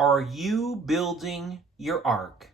Are you building your ark?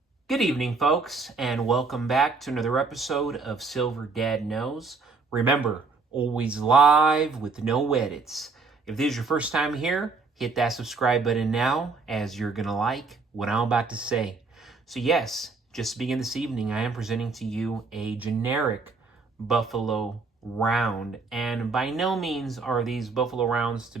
Good evening, folks, and welcome back to another episode of Silver Dad Knows. Remember, always live with no edits. If this is your first time here, hit that subscribe button now, as you're going to like what I'm about to say. So yes, just to begin this evening, I am presenting to you a generic Buffalo round, and by no means are these Buffalo rounds to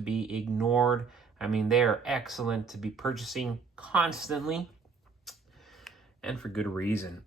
be ignored. I mean, they are excellent to be purchasing constantly, and for good reason.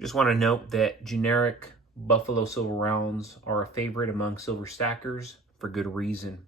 Just want to note that generic Buffalo silver rounds are a favorite among silver stackers for good reason.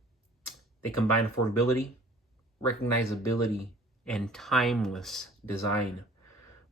They combine affordability, recognizability, and timeless design.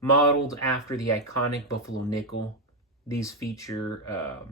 Modeled after the iconic Buffalo nickel, these feature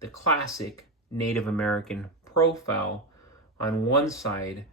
the classic Native American profile on one side,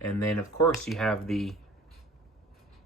and then of course you have the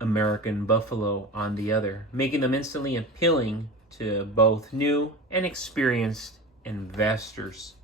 American buffalo on the other, making them instantly appealing to both new and experienced investors.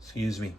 Excuse me.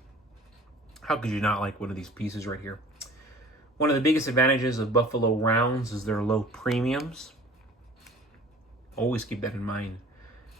How could you not like one of these pieces right here? One of the biggest advantages of Buffalo rounds is their low premiums. Always keep that in mind.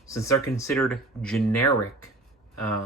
Since they're considered generic,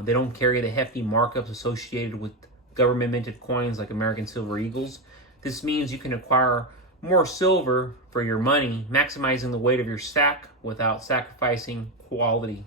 they don't carry the hefty markups associated with government minted coins like American Silver Eagles. This means you can acquire more silver for your money, maximizing the weight of your stack without sacrificing quality.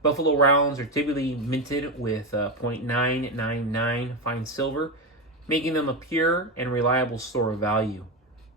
Buffalo rounds are typically minted with 0.999 fine silver, making them a pure and reliable store of value.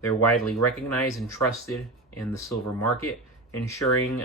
They're widely recognized and trusted in the silver market, ensuring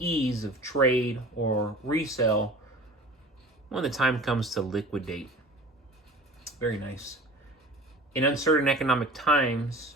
ease of trade or resale when the time comes to liquidate. Very nice. In uncertain economic times,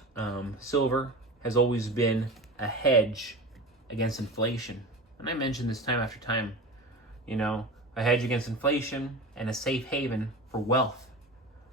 silver has always been a hedge against inflation. And I mention this time after time, a hedge against inflation and a safe haven for wealth.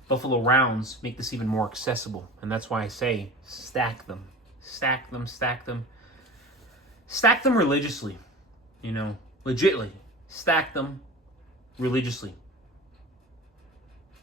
Buffalo rounds make this even more accessible. And that's why I say stack them, stack them, stack them. Stack them religiously, legitly. Stack them religiously.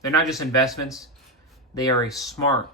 They're not just investments. They are a smart,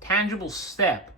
tangible step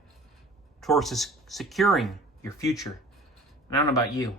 towards securing your future. And I don't know about you,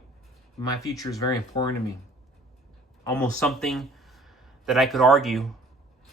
but my future is very important to me. Almost something that I could argue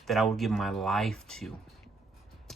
that I would give my life to.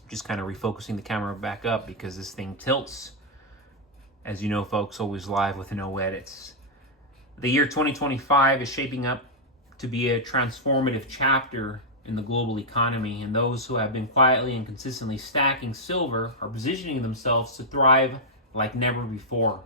Just kind of refocusing the camera back up because this thing tilts. As you know, folks, always live with no edits. The year 2025 is shaping up to be a transformative chapter in the global economy, and those who have been quietly and consistently stacking silver are positioning themselves to thrive like never before.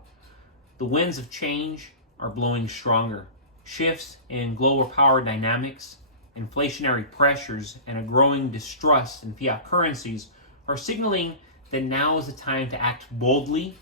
The winds of change are blowing stronger. Shifts in global power dynamics, inflationary pressures, and a growing distrust in fiat currencies are signaling that now is the time to act boldly,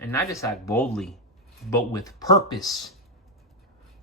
and not just act boldly, but with purpose.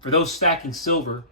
For those stacking silver,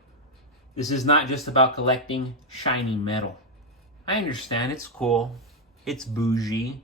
this is not just about collecting shiny metal. I understand it's cool, it's bougie,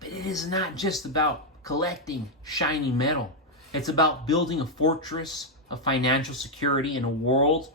but it is not just about collecting shiny metal. It's about building a fortress of financial security in a world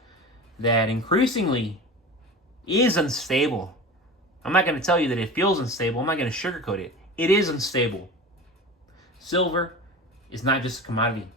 that increasingly is unstable. I'm not going to tell you that it feels unstable. I'm not going to sugarcoat it. It is unstable. Silver is not just a commodity.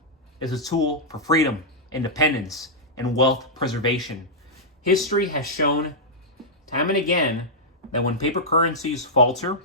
It's a tool for freedom, independence, and wealth preservation. History has shown time and again that when paper currencies falter,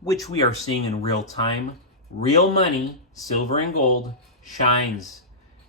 which we are seeing in real time, real money, silver and gold, shines.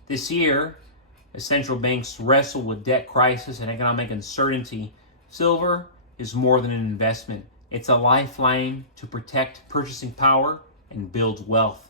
This year, as central banks wrestle with debt crisis and economic uncertainty, silver is more than an investment. It's a lifeline to protect purchasing power and build wealth.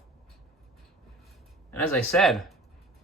And as I said,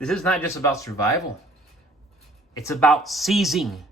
this is not just about survival. It's about seizing.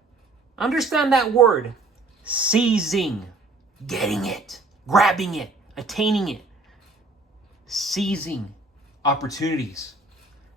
Understand that word, seizing. Getting it, grabbing it, attaining it. Seizing opportunities.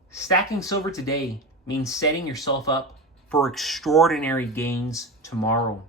Stacking silver today means setting yourself up for extraordinary gains tomorrow.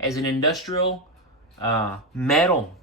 As an industrial metal,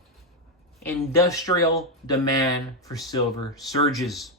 industrial demand for silver surges.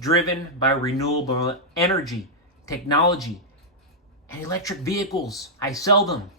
Driven by renewable energy, technology, And electric vehicles, I sell them.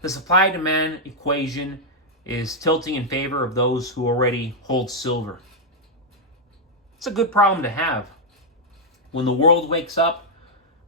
The supply-demand equation is tilting in favor of those who already hold silver. It's a good problem to have. When the world wakes up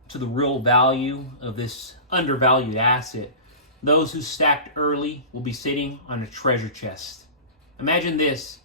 to the real value of this undervalued asset, those who stacked early will be sitting on a treasure chest. Imagine this.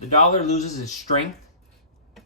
The dollar loses its strength,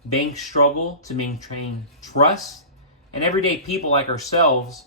banks struggle to maintain trust, and everyday people like ourselves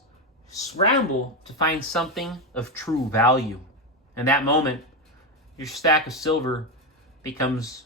scramble to find something of true value. In that moment, your stack of silver becomes,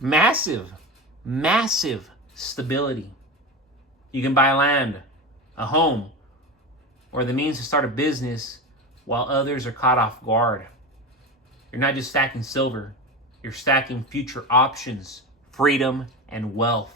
massive stability. You can buy land, a home, or the means to start a business while others are caught off guard. You're not just stacking silver, you're stacking future options, freedom, and wealth.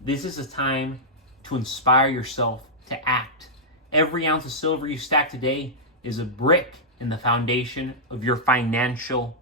This is a time to inspire yourself to act. Every ounce of silver you stack today is a brick in the foundation of your financial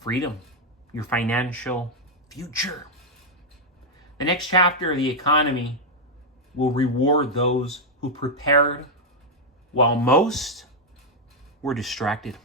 freedom, your financial future. The next chapter of the economy will reward those who prepared while most were distracted.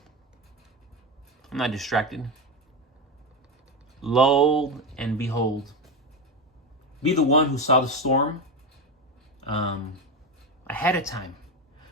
I'm not distracted. Lo and behold. Be the one who saw the storm ahead of time.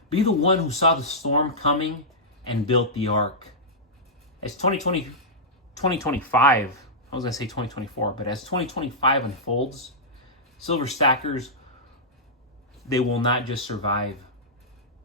Be the one who saw the storm coming and built the ark. As 2025, I was going to say 2024, but as 2025 unfolds, silver stackers, they will not just survive.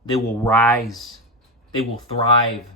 They will rise. They will thrive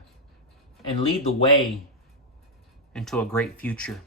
and lead the way into a great future.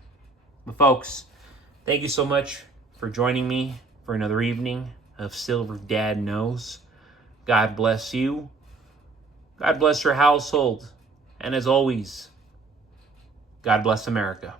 But folks, thank you so much for joining me for another evening of Silver Dad Knows. God bless you. God bless your household. And as always, God bless America.